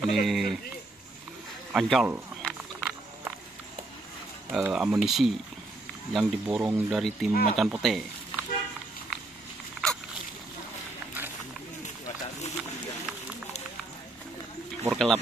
Ini anjal amunisi yang diborong dari tim Macan Putih. Borkelap.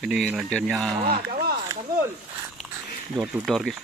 Ini rajanya door to door, guys.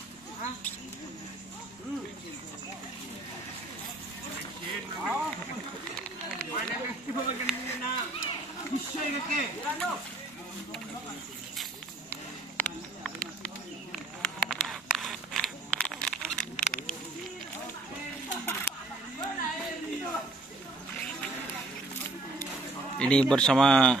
Ini bersama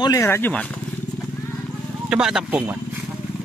boleh aja, Mat. Coba tampung, Mat.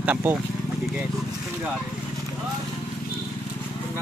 Tampung. Enggak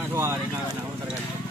suara, enggak tergantung.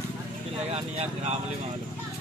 Ini ani yang 5